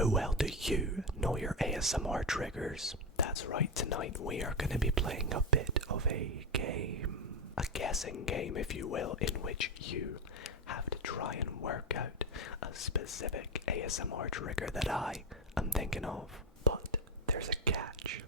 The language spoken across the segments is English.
How well do you know your ASMR triggers? That's right, tonight we are going to be playing a bit of a game. A guessing game, if you will, in which you have to try and work out a specific ASMR trigger that I am thinking of. But there's a catch.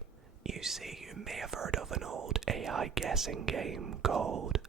You see, you may have heard of an old AI guessing game called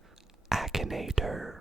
Akinator.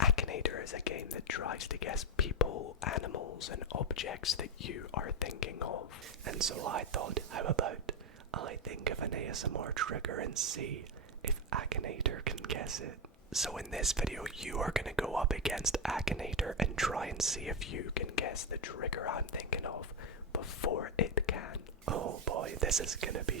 Akinator is a game that tries to guess people, animals, and objects that you are thinking of. And so I thought, how about I think of an ASMR trigger and see if Akinator can guess it. So in this video, you are going to go up against Akinator and try and see if you can guess the trigger I'm thinking of before it can. Oh boy, this is going to be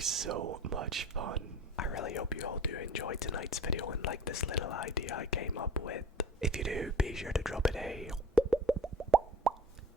so much fun. I really hope you all do enjoy tonight's video and like this little idea I came up with. If you do, be sure to drop it a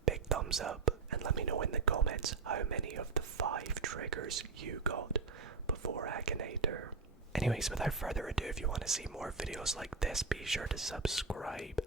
big thumbs up and let me know in the comments how many of the 5 triggers you got before Akinator. Anyways, without further ado, if you want to see more videos like this, be sure to subscribe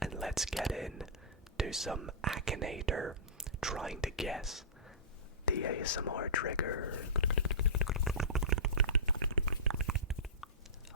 and let's get in to some Akinator trying to guess the ASMR trigger.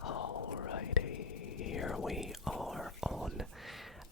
Alrighty, here we are on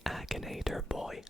Akinator. Boy,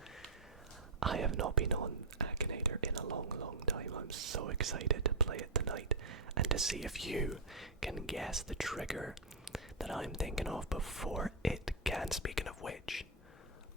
I have not been on Akinator in a long time. I'm so excited to play it tonight and to see if you can guess the trigger that I'm thinking of before it can. Speaking of which,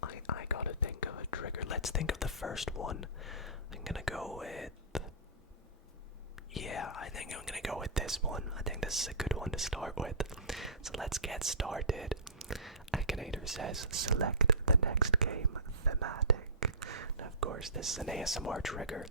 I gotta think of a trigger. Let's think of the first one. I'm gonna go with... yeah, I think I'm gonna go with this one. I think this is a good one to start with. So let's get started. Akinator says, select the next game thematic. Now, of course, this is an ASMR trigger,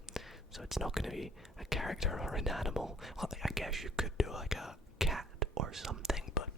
so it's not going to be a character or an animal. Well, I guess you could do like a cat or something, but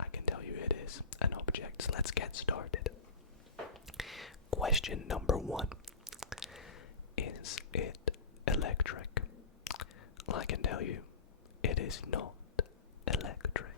I can tell you it is an object. So let's get started. Question number 1. Is it electric? Well, I can tell you it is not electric.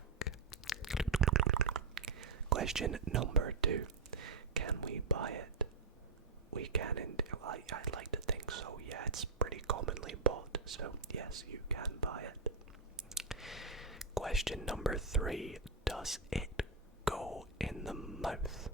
Question number 2. Can we buy it? We can, and I'd like to think so. Yeah, it's pretty commonly bought, so yes, you can buy it. Question number 3. Does it go in the mouth?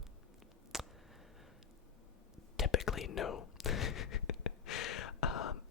Typically, no.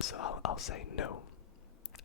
So I'll say no.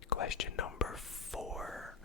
Question number 4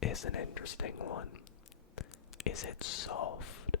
is an interesting one. Is it soft?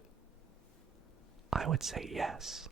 I would say yes.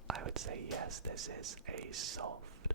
This is a soft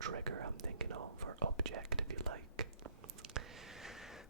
trigger I'm thinking of, or object if you like.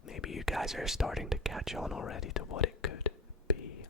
Maybe you guys are starting to catch on already to what it could be.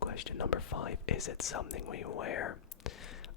Question number 5. Is it something we wear?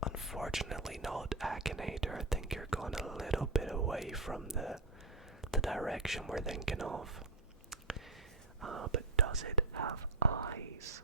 Unfortunately not, Akinator. I think you're going a little bit away from the direction we're thinking of. But does it have eyes?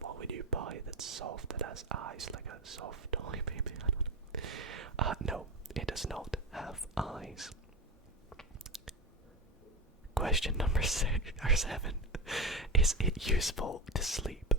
What would you buy that's soft, that has eyes, like a soft toy maybe? I don't know. No, it does not have eyes. Question number 6 or 7. Is it useful to sleep?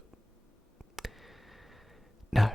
Now,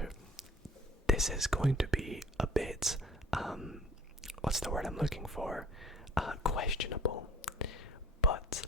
this is going to be a bit, what's the word I'm looking for? Questionable. But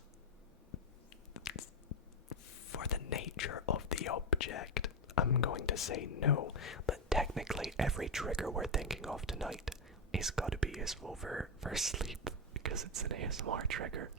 for the nature of the object, I'm going to say no. But technically, every trigger we're thinking of tonight is got to be useful for sleep, because it's an ASMR trigger.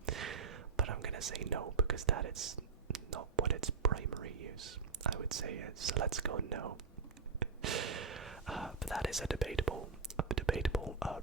But I'm going to say no, because that is not what its primary use, I would say, is. So let's go no. But that is a debatable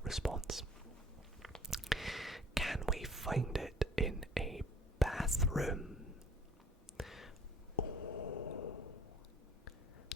response. Can we find it in a bathroom? Ooh.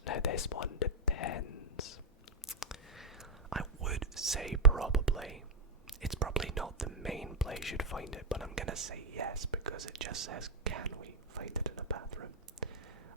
Now this one depends. I would say probably. It's probably not the main place you'd find it, but I'm gonna say yes because it just says, can we find it in a bathroom?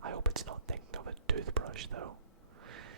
I hope it's not thinking of a toothbrush though.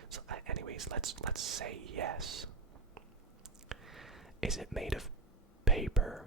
So anyways, let's say yes. Is it made of paper?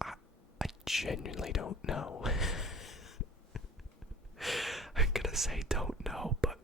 I genuinely don't know. I'm gonna say don't know, but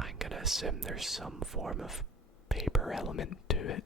I'm gonna assume there's some form of paper element to it.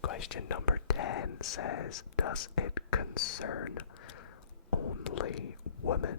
Question number 10 says, does it concern only women?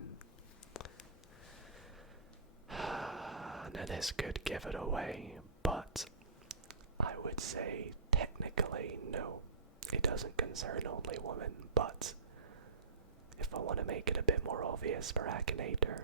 Now this could give it away, but I would say technically no. It doesn't concern only women, but if I want to make it a bit more obvious for Akinator,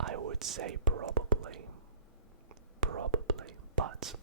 I would say probably, but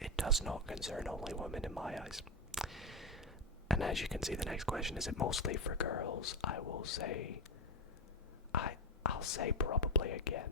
it does not concern only women in my eyes. And as you can see, the next question, is it mostly for girls? I will say, I'll say probably again.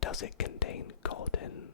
Does it contain cotton?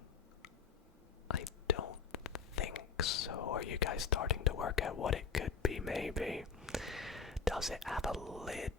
I don't think so. Are you guys starting to work out what it could be, maybe? Does it have a lid?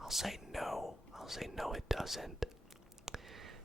I'll say no. I'll say no, it doesn't.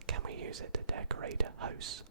Can we use it to decorate a house?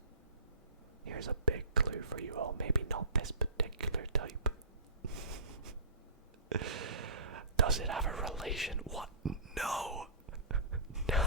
Here's a big clue for you all. Maybe not this particular type. Does it have a relation? What? No. No.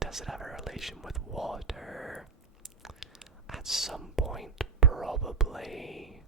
Does it have a relation with water? At some point, probably.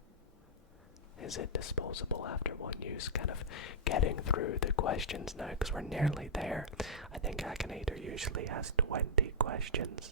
Is it disposable after one use? Kind of getting through the questions now because we're nearly there. I think Akinator usually has 20 questions.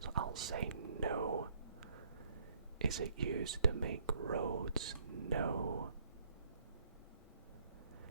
So I'll say no. Is it used to make roads? No.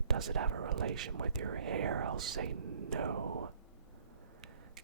Does it have a relation with your hair? I'll say no.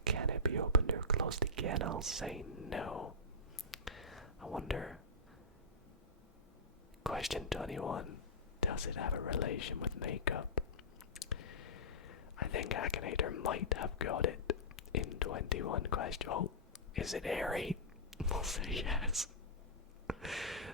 Can it be opened or closed again? I'll say no. I wonder. Question 21. Does it have a relation with makeup? I think Akinator might have got it in 21 questions. Oh, is it airy? We'll say yes.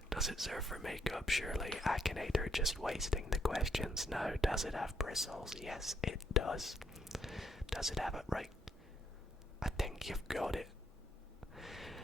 Does it serve for makeup? Surely. Akinator just wasting the questions now. Does it have bristles? Yes, it does. Does it have it right? I think you've got it.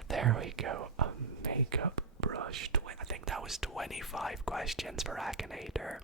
There we go. A makeup brush. I think that was 25 questions for Akinator.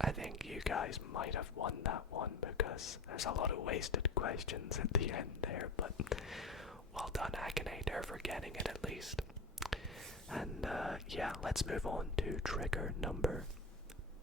I think you guys might have won that one because there's a lot of wasted questions at the end there, but well done, Akinator, for getting it at least. And yeah, let's move on to trigger number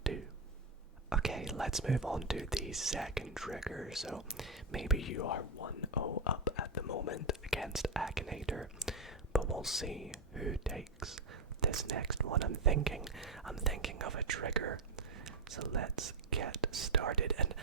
2. Okay, let's move on to the second trigger. So maybe you are 1-0 up at the moment against Akinator, but we'll see who takes this next one. I'm thinking of a trigger. So let's get started. And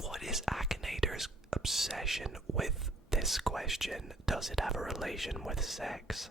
what is Akinator's obsession with this question? Does it have a relation with sex?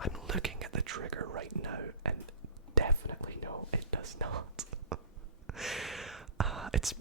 I'm looking at the trigger right now, and definitely no, it does not. It's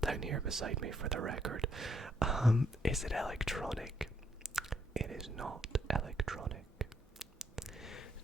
down here beside me for the record. Is it electronic? It is not electronic.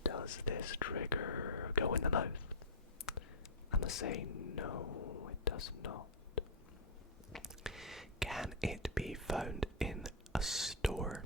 Does this trigger go in the mouth? I'm gonna say no, it does not. Can it be found in a store?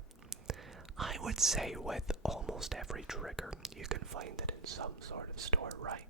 I would say with almost every trigger, you can find it in some sort of store, right?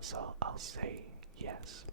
So I'll say yes.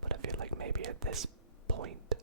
But I feel like maybe at this point,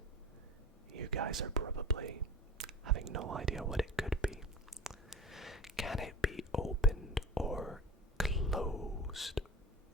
you guys are probably having no idea what it could be. Can it be opened or closed?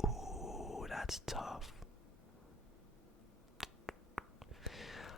Ooh, that's tough.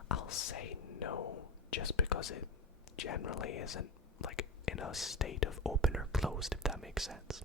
I'll say no, just because it generally isn't like in a state of open or closed, if that makes sense.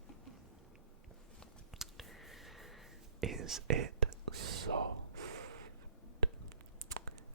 Is it soft?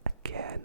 Again,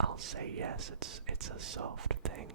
I'll say yes, it's a soft thing.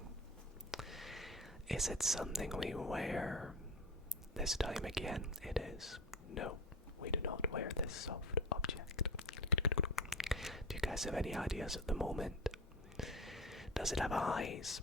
Is it something we wear? This time again, it is. No, we do not wear this soft object. Do you guys have any ideas at the moment? Does it have eyes?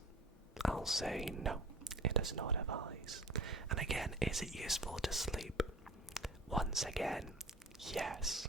I'll say no, it does not have eyes. And again, is it useful to sleep? Once again, yes.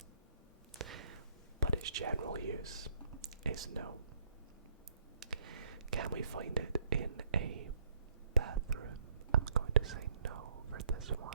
But its general use is no. Can we find it in a bathroom? I'm going to say no for this one.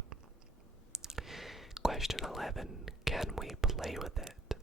question 11. Can we play with it?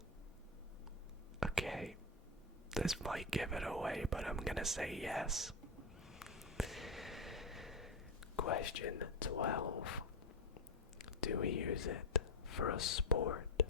Okay, this might give it away, but I'm gonna say yes. Question 12. Do we use it for a sport?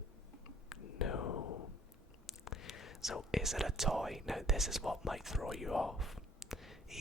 No. So is it a toy? Now this is what might throw you off.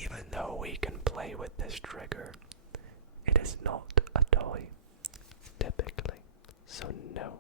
Even though we can play with this trigger, it is not a toy, typically. So no.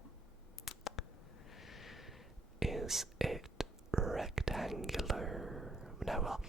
Is it rectangular? No, well,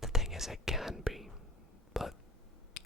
the thing is it can be, but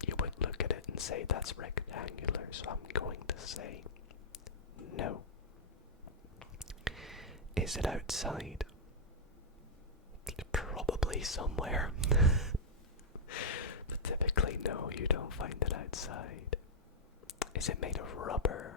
you would look at it and say that's rectangular, so I'm going to say no. Is it outside? Probably somewhere. But typically no, you don't find it outside. Is it made of rubber?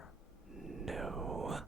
No.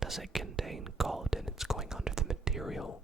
Does it contain gold and it's going under the material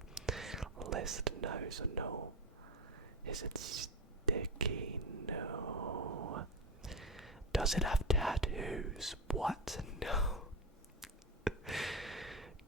list? No, so no. Is it sticky? No. Does it have tattoos? What? No.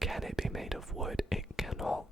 Can it be made of wood? It cannot.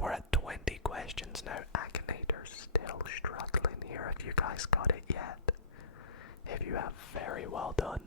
We're at 20 questions now. Akinator's still struggling here. If you guys got it yet? If you have, very well done.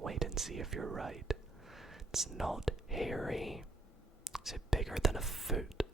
Wait and see if you're right. It's not hairy. Is it bigger than a foot?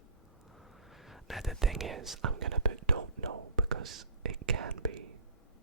Now the thing is, I'm gonna put don't know because it can be,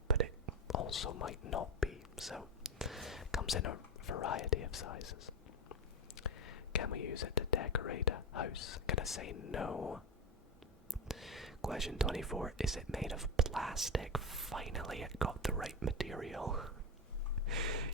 but it also might not be. So it comes in a variety of sizes. Can we use it to decorate a house? I'm gonna say no. Question 24. Is it made of plastic? Finally, it got the right material.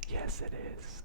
Yes, it is.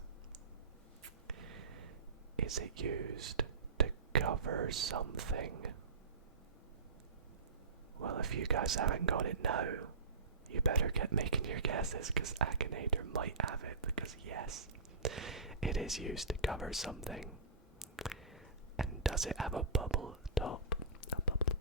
Is it used to cover something? Well, if you guys haven't got it now, you better get making your guesses, because Akinator might have it, because yes, it is used to cover something. And does it have a bubble top? A bubble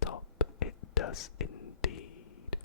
top. It does indeed.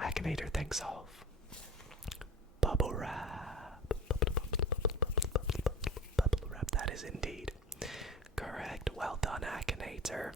Akinator thinks of bubble wrap. Bubble wrap, that is indeed correct. Well done, Akinator.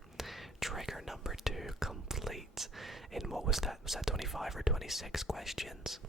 Trigger number 2 complete. In what was that? Was that 25 or 26 questions?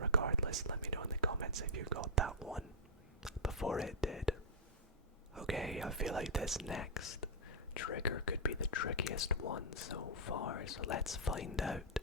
Regardless, let me know in the comments if you got that one before it did. Okay, I feel like this next trigger could be the trickiest one so far, so let's find out.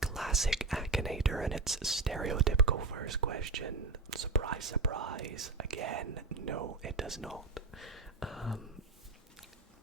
Classic Akinator and its stereotypical first question. Surprise, surprise. Again, no, it does not.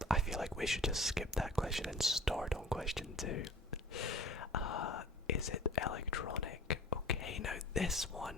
I feel like we should just skip that question and start on question 2. Is it electronic? Okay, now this one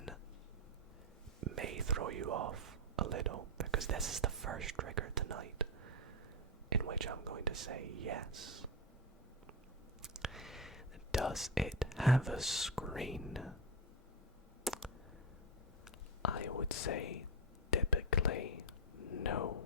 may throw you off a little, because this is the first trigger tonight in which I'm going to say yes. Does it have a screen? I would say typically no.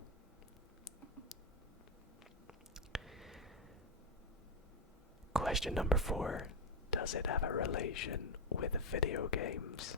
Question number 4. Does it have a relation with video games?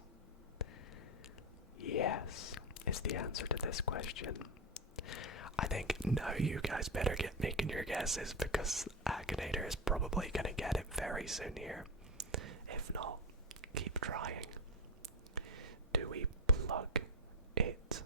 Yes, is the answer to this question. I think now you guys better get making your guesses, because Akinator is probably going to get it very soon here. If not, keep trying. Do we plug it?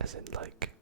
As in, like,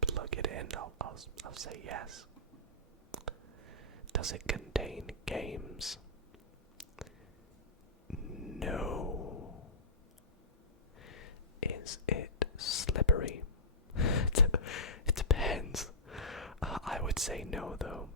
plug it in? I'll say yes. Does it contain games? No. Is it slippery? It depends. I would say no, though.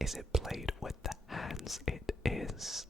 Is it played with the hands? It is.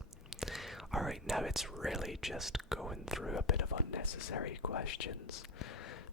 Alright, now it's really just going through a bit of unnecessary questions.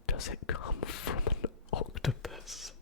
Does it come from an octopus?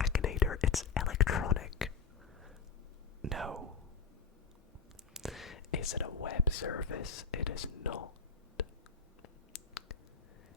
Akinator, it's electronic. No. Is it a web service? It is not.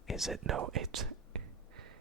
Is it? No, it's...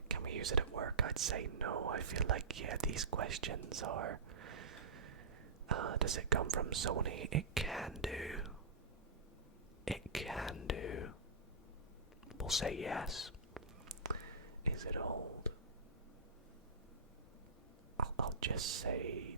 Can we use it at work? I'd say no. I feel like, yeah, these questions are Does it come from Sony? It can do. It can do. We'll say yes. Is it old? I'll just say...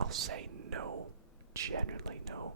I'll say no. Genuinely no.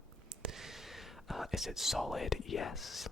Is it solid? Yes.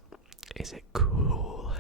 Is it cool?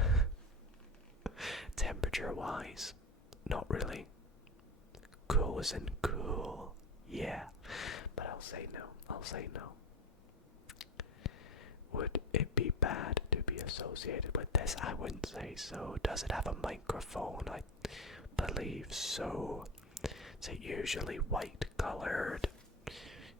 Temperature-wise? Not really. Cool as in cool. Yeah. But I'll say no. I'll say no. Would it be bad to be associated with this? I wouldn't say so. Does it have a microphone? I believe so. Is it usually white colored?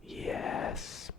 Yes.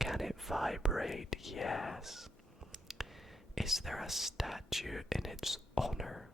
Can it vibrate? Yes. Is there a statue in its honor?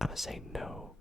I'm gonna say no.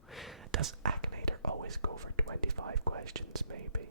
Does Akinator always go for 25 questions, maybe?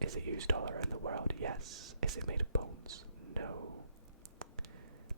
Is it used all around the world? Yes. Is it made of bones? No.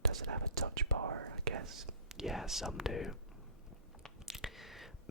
Does it have a touch bar? I guess. Yeah, some do.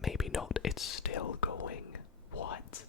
Maybe not. It's still going. What?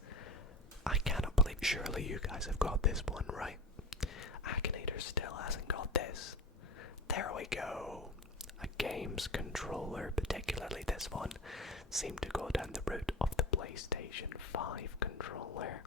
I cannot believe. Surely you guys have got this one right. Akinator still hasn't got this. There we go. A games controller, particularly this one, seemed to go down the route of the PlayStation 5 controller.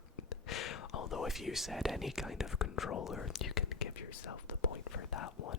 Although if you said any kind of controller, you can give yourself the point for that one.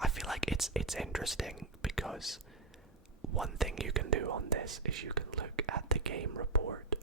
I feel like it's interesting because one thing you can do on this is you can look at the game report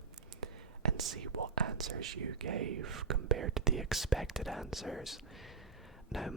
and see what answers you gave compared to the expected answers. Now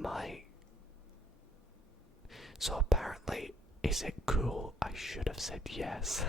so apparently, is it cool? I should have said yes.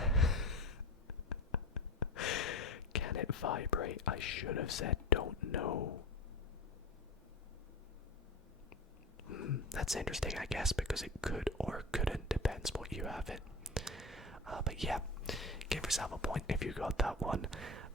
Can it vibrate? I should have said don't know. That's interesting, I guess, because it could or couldn't, depends what you have it. But yeah, give yourself a point if you got that one.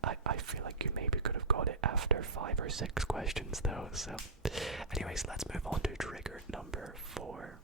I feel like you maybe could have got it after 5 or 6 questions though, so... Anyways, let's move on to trigger number 4.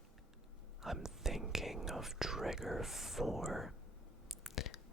I'm thinking of trigger 4,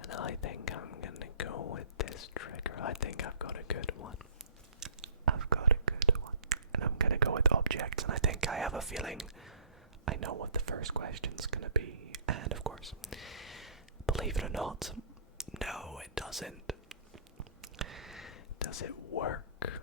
and I think I'm gonna go with this trigger. I think I've got a good one. I've got a good one. And I'm gonna go with objects, and I think I have a feeling I know what the first question's gonna be. And of course, believe it or not, no, it doesn't. Does it work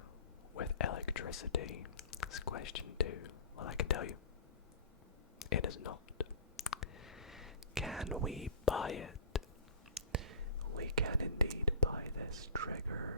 with electricity? That's question 2. Well, I can tell you, it is not. Can we buy it? We can indeed buy this trigger.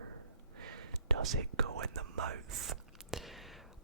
Does it go in the mouth?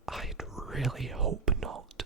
I'd really hope not.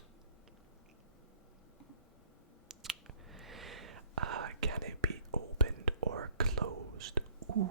Can it be opened or closed? Ooh.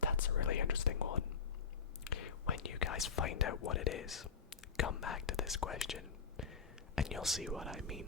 That's a really interesting one. When you guys find out what it is, come back to this question and you'll see what I mean.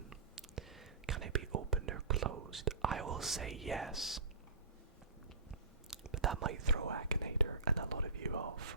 Can it be opened or closed? I will say yes, but that might throw Akinator and a lot of you off.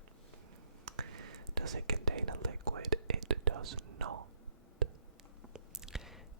Does it contain a liquid? It does not.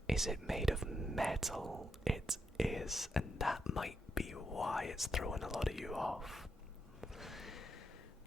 Is it made of metal? It is, and that might be why it's throwing a lot of you off.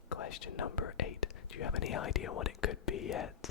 Question number 8. Do you have any idea what it could be yet?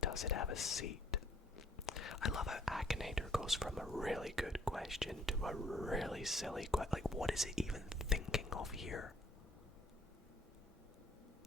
Does it have a seat? I love how Akinator goes from a really good question to a really silly question. Like, what is it even thinking of here?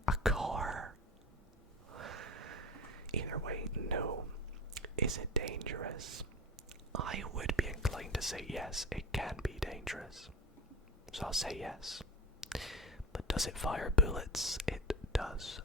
A car? Either way, no. Is it dangerous? I would be inclined to say yes, it can be dangerous. So I'll say yes. But does it fire bullets? It does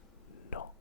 not.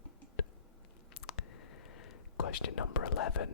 Question number 11.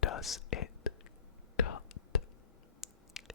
Does it cut?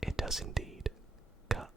It does indeed cut.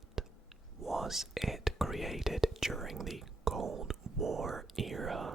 Was it created during the Cold War era?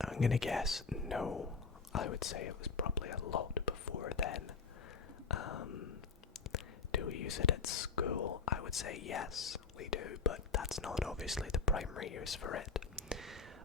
I'm gonna guess no. I would say it was probably a lot before then. Do we use it at school? I would say yes, we do, but that's not obviously the primary use for it.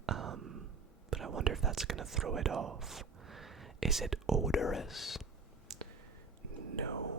But I wonder if that's gonna throw it off. Is it odorous? No.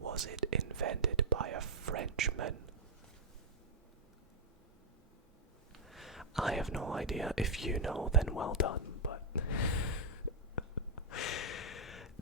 Was it invented by a Frenchman? I have no idea. If you know, then well done, but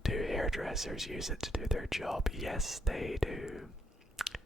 do hairdressers use it to do their job? Yes, they do.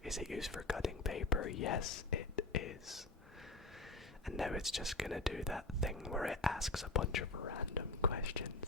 Is it used for cutting paper? Yes, it is. And now it's just gonna do that thing where it asks a bunch of random questions.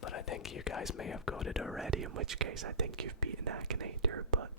But I think you guys may have got it already, in which case I think you've beaten Akinator. But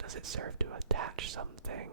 does it serve to attach something?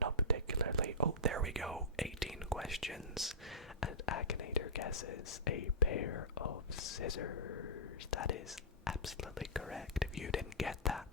Not particularly. Oh, there we go. 18 questions. And Akinator guesses a pair of scissors. That is absolutely correct. If you didn't get that,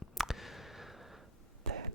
then,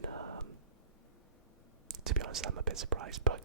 to be honest, I'm a bit surprised. But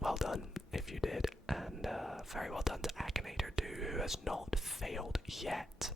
well done if you did. And very well done to Akinator, who has not failed yet.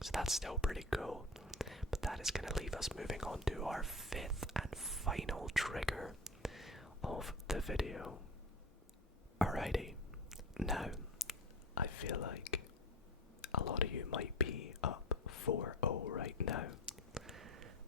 So that's still pretty cool. But that is going to leave us moving on to our 5th and final trigger of the video. Alrighty, now I feel like a lot of you might be up 4-0 right now,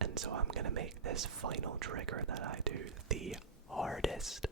and so I'm going to make this final trigger that I do the hardest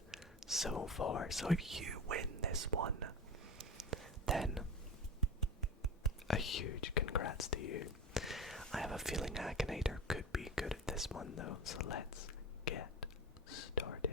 so far. So if you win this one, then a huge congrats to you. I have a feeling Akinator could be good at this one though, so let's get started.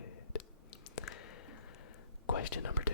Question number 2.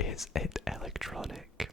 Is it electronic?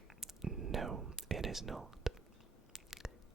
No, it is not.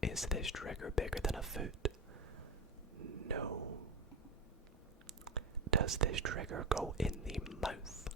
Is this trigger bigger than a foot? No. Does this trigger go in the mouth?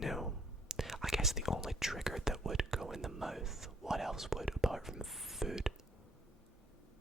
No. I guess the only trigger that would go in the mouth, what else would apart from food?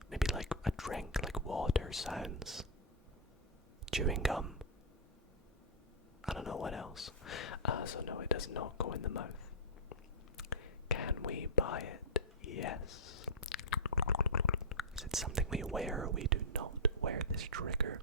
Maybe like a drink, like water sounds. Chewing gum. I don't know what else. So no, it does not go in the mouth. Can we buy it? Yes. Is it something we wear or we do not wear this trigger?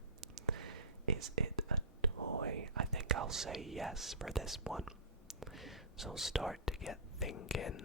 Is it a toy? I think I'll say yes for this one. So start to get thinking,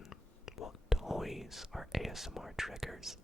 what toys are ASMR triggers?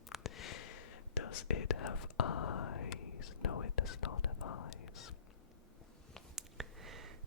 Does it have eyes? No, it does not have eyes.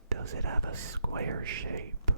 Does it have a square shape?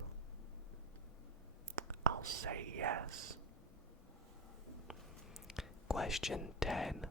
I'll say yes. Question 10.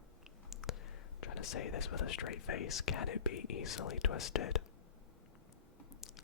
Trying to say this with a straight face. Can it be easily twisted?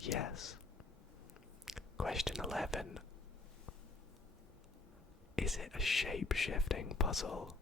Yes. Question 11. Is it a shape-shifting puzzle?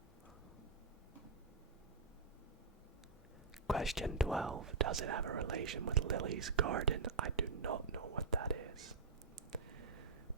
Question 12. Does it have a relation with Lily's garden? I do not know what that is.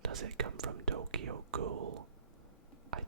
Does it come from Tokyo Ghoul? I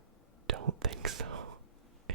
don't think so.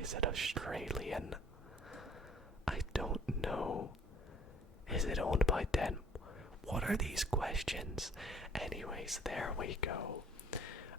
Is it Australian? I don't know. Is it owned by Den? What are these questions? Anyways, there we go.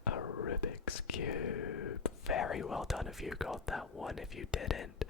A Rubik's Cube. Very well done if you got that one. If you didn't,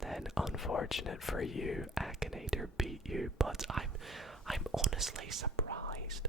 then unfortunate for you, Akinator beat you. But I'm honestly surprised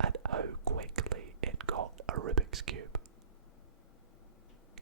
at how quickly it got a Rubik's Cube.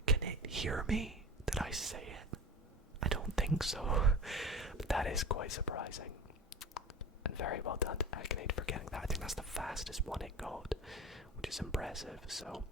Can it hear me? Did I say it? I don't think so. But that is quite surprising. And very well done to Akinator for getting that. I think that's the fastest one it got, which is impressive. So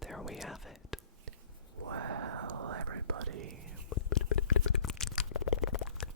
there we have it. Well, everybody,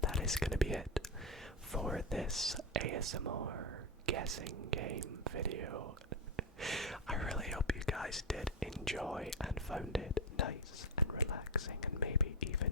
that is going to be it for this ASMR guessing game video. I really hope you guys did enjoy and found it nice and relaxing, and maybe even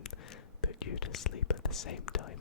put you to sleep at the same time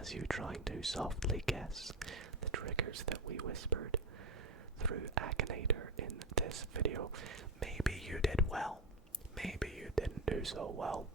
as you trying to softly guess the triggers that we whispered through Akinator in this video. Maybe you did well, maybe you didn't do so well.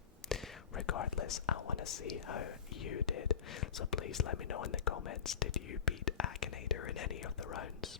Regardless, I want to see how you did, so please let me know in the comments, did you beat Akinator in any of the rounds?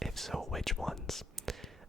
If so, which ones?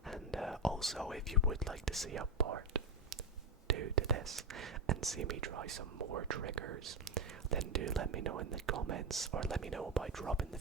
And also, if you would like to see a part 2 to this and see me try some more triggers, then do let me know in the comments, or let me know by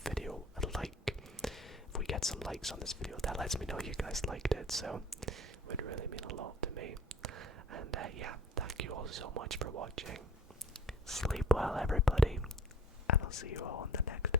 video a like. If we get some likes on this video, that lets me know you guys liked it, so it would really mean a lot to me. And yeah, thank you all so much for watching. Sleep well, everybody, and I'll see you all in the next